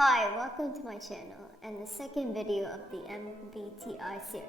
Hi, welcome to my channel and the second video of the MBTI series.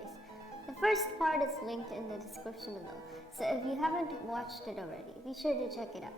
The first part is linked in the description below, so if you haven't watched it already, be sure to check it out.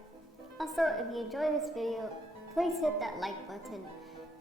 Also, if you enjoy this video, please hit that like button,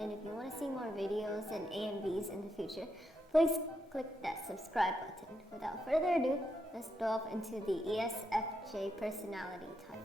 and if you want to see more videos and AMVs in the future, please click that subscribe button. Without further ado, let's delve into the ESFJ personality type.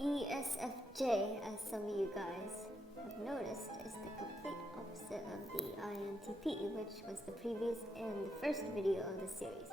ESFJ, as some of you guys have noticed, is the complete opposite of the INTP, which was the previous and the first video of the series.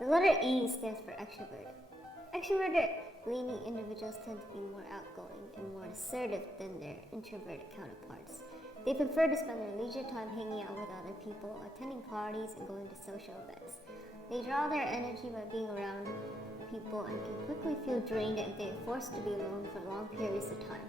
The letter E stands for extroverted. Extroverted leaning individuals tend to be more outgoing and more assertive than their introverted counterparts. They prefer to spend their leisure time hanging out with other people, attending parties, and going to social events. They draw their energy by being around people and can quickly feel drained if they are forced to be alone for long periods of time.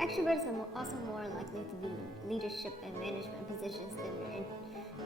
Extroverts are also more likely to be in leadership and management positions than their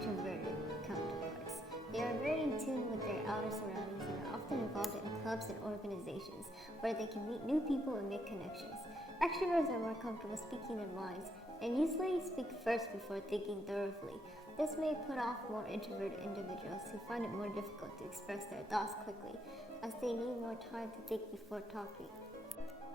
introverted counterparts. They are very in tune with their outer surroundings and are often involved in clubs and organizations where they can meet new people and make connections. Extroverts are more comfortable speaking their minds and usually speak first before thinking thoroughly. This may put off more introverted individuals who find it more difficult to express their thoughts quickly, as they need more time to think before talking.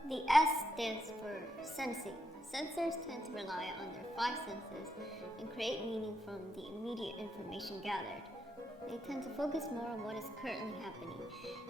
The S stands for sensing. Sensors tend to rely on their five senses and create meaning from the immediate information gathered. They tend to focus more on what is currently happening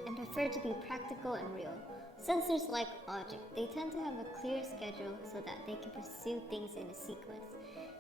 and prefer to be practical and real. Sensors like logic. They tend to have a clear schedule so that they can pursue things in a sequence.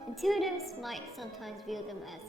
Intuitives might sometimes view them as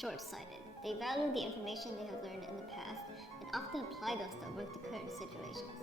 short-sighted. They value the information they have learned in the past and often apply those that work to current situations.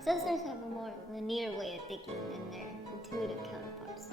Sensors have a more linear way of thinking than their intuitive counterparts.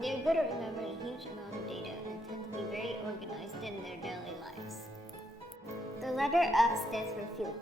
They are good at remembering a huge amount of data and tend to be very organized in their daily lives. The letter F stands for feel.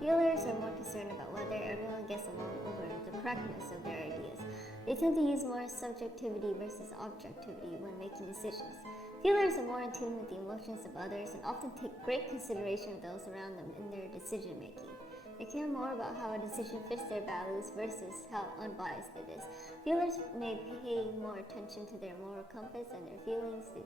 Feelers are more concerned about whether everyone gets along over the correctness of their ideas. They tend to use more subjectivity versus objectivity when making decisions. Feelers are more in tune with the emotions of others and often take great consideration of those around them in their decision making. They care more about how a decision fits their values versus how unbiased it is. Feelers may pay more attention to their moral compass and their feelings to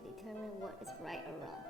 determine what is right or wrong.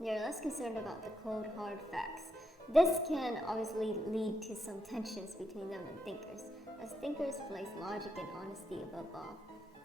They are less concerned about the cold, hard facts. This can obviously lead to some tensions between them and thinkers, as thinkers place logic and honesty above all.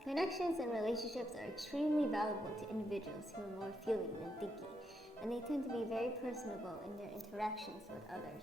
Connections and relationships are extremely valuable to individuals who are more feeling than thinking, and they tend to be very personable in their interactions with others.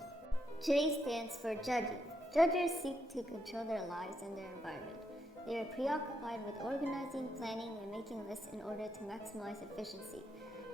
J stands for judging. Judges seek to control their lives and their environment. They are preoccupied with organizing, planning, and making lists in order to maximize efficiency.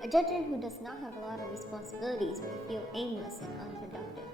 A judger who does not have a lot of responsibilities may feel aimless and unproductive.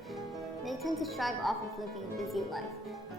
They tend to strive off of living a busy life.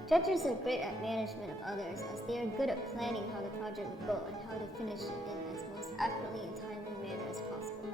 Judges are great at management of others, as they are good at planning how the project will go and how to finish it in as most accurately and timely manner as possible.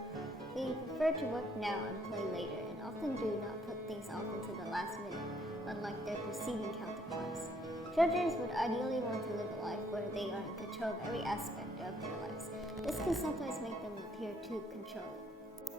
They prefer to work now and play later, and often do not put things off until the last minute, unlike their preceding counterparts. Judges would ideally want to live a life where they are in control of every aspect of their lives. This can sometimes make them appear too controlling.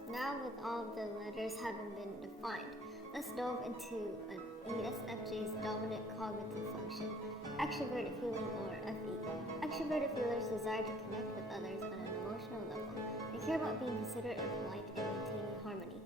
Now, with all of the letters having been defined, let's delve into an ESFJ's dominant cognitive function, extroverted feeling, or FE. Extroverted feelers desire to connect with others on an emotional level. They care about being considerate and polite and maintaining harmony.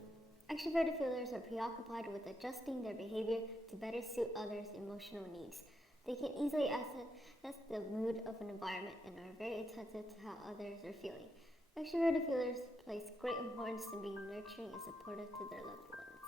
Extroverted feelers are preoccupied with adjusting their behavior to better suit others' emotional needs. They can easily assess the mood of an environment and are very attentive to how others are feeling. Extroverted feelers place great importance in being nurturing and supportive to their loved ones.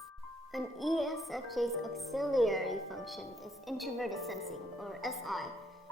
An ESFJ's auxiliary function is introverted sensing, or SI.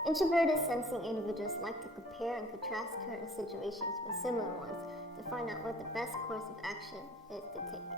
Introverted sensing individuals like to compare and contrast current situations with similar ones to find out what the best course of action is to take.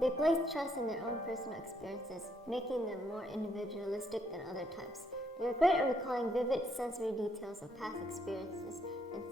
They place trust in their own personal experiences, making them more individualistic than other types. They are great at recalling vivid sensory details of past experiences and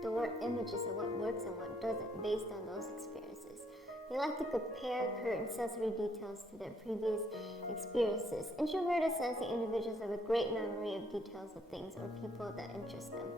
store images of what works and what doesn't based on those experiences. They like to compare current sensory details to their previous experiences. Introverted sensing individuals have a great memory of details of things or people that interest them.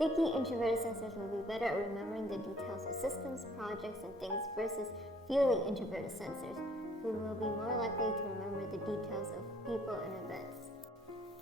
Thinking introverted sensors will be better at remembering the details of systems, projects, and things versus feeling introverted sensors, who will be more likely to remember the details of people and events.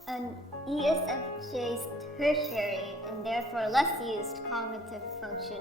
An ESFJ's tertiary and therefore less used cognitive function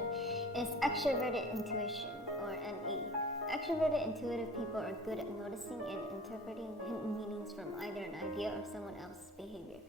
is extroverted intuition, or NE. Extroverted intuitive people are good at noticing and interpreting hidden meanings from either an idea or someone else's behavior.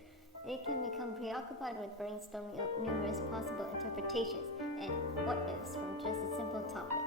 They can become preoccupied with brainstorming out numerous possible interpretations and what-ifs from just a simple topic.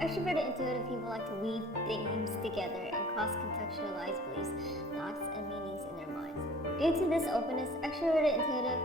Extroverted intuitive people like to weave themes together and cross-contextualize beliefs, thoughts, and meanings in their minds. Due to this openness, extroverted intuitive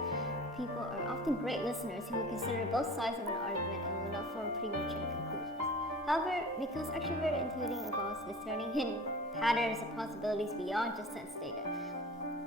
people are often great listeners who will consider both sides of an argument and will not form premature conclusions. However, because extroverted intuiting involves discerning hidden patterns of possibilities beyond just sense data,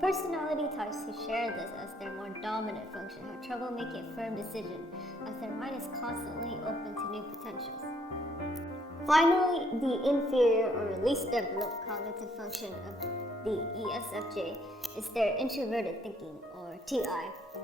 personality types who share this as their more dominant function have trouble making a firm decision, as their mind is constantly open to new potentials. Finally, the inferior or least developed cognitive function of the ESFJ is their introverted thinking, or TI.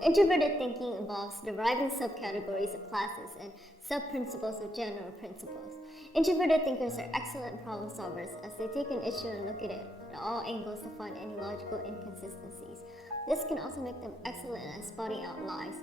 Introverted thinking involves deriving subcategories of classes and sub-principles of general principles. Introverted thinkers are excellent problem solvers as they take an issue and look at it at all angles to find any logical inconsistencies. This can also make them excellent at spotting out lies.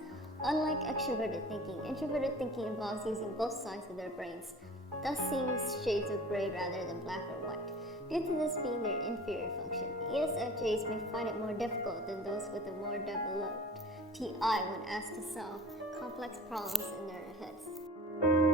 Unlike extroverted thinking, introverted thinking involves using both sides of their brains, thus seeing shades of gray rather than black or white. Due to this being their inferior function, ESFJs may find it more difficult than those with a more developed TI when asked to solve complex problems in their heads.